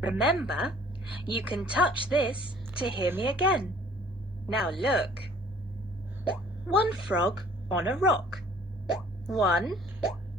Remember, you can touch this to hear me again. Now look. 1 frog on a rock. 1,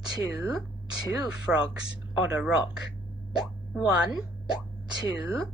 2, 2 frogs on a rock. 1, 2,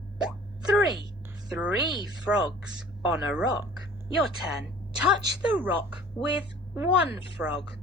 3, 3 frogs on a rock. Your turn. Touch the rock with 1 frog.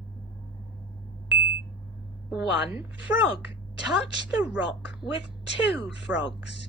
1 frog. Touch the rock with 2 frogs.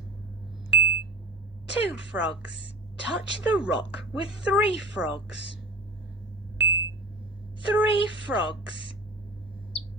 2 frogs. Touch the rock with 3 frogs. 3 frogs.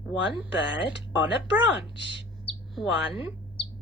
1 bird on a branch. 1,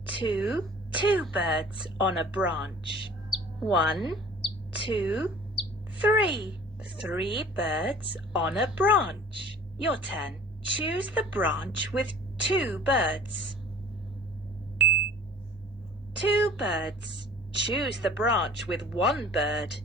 2, 2 birds on a branch. 1, 2, 3. 3 birds on a branch. Your turn. Choose the branch with 2 birds. 2 birds. Choose the branch with 1 bird.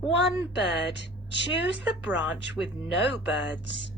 1 bird. Choose the branch with no birds.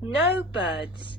No birds.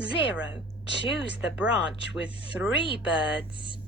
0. Choose the branch with 3 birds.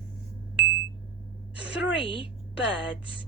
3 birds.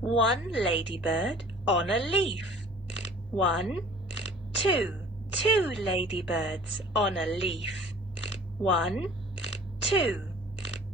1 ladybird on a leaf. 1, 2, 2 ladybirds on a leaf. 1, 2,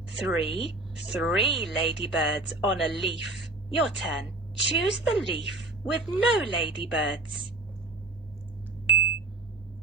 3, 3 ladybirds on a leaf. Your turn. Choose the leaf with no ladybirds.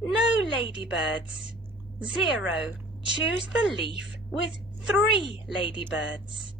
No ladybirds. 0. Choose the leaf with 3 ladybirds.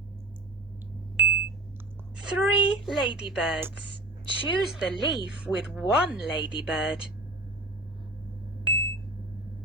3 ladybirds. Choose the leaf with 1 ladybird.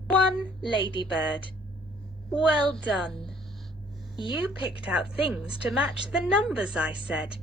1 ladybird. Well done. You picked out things to match the numbers I said.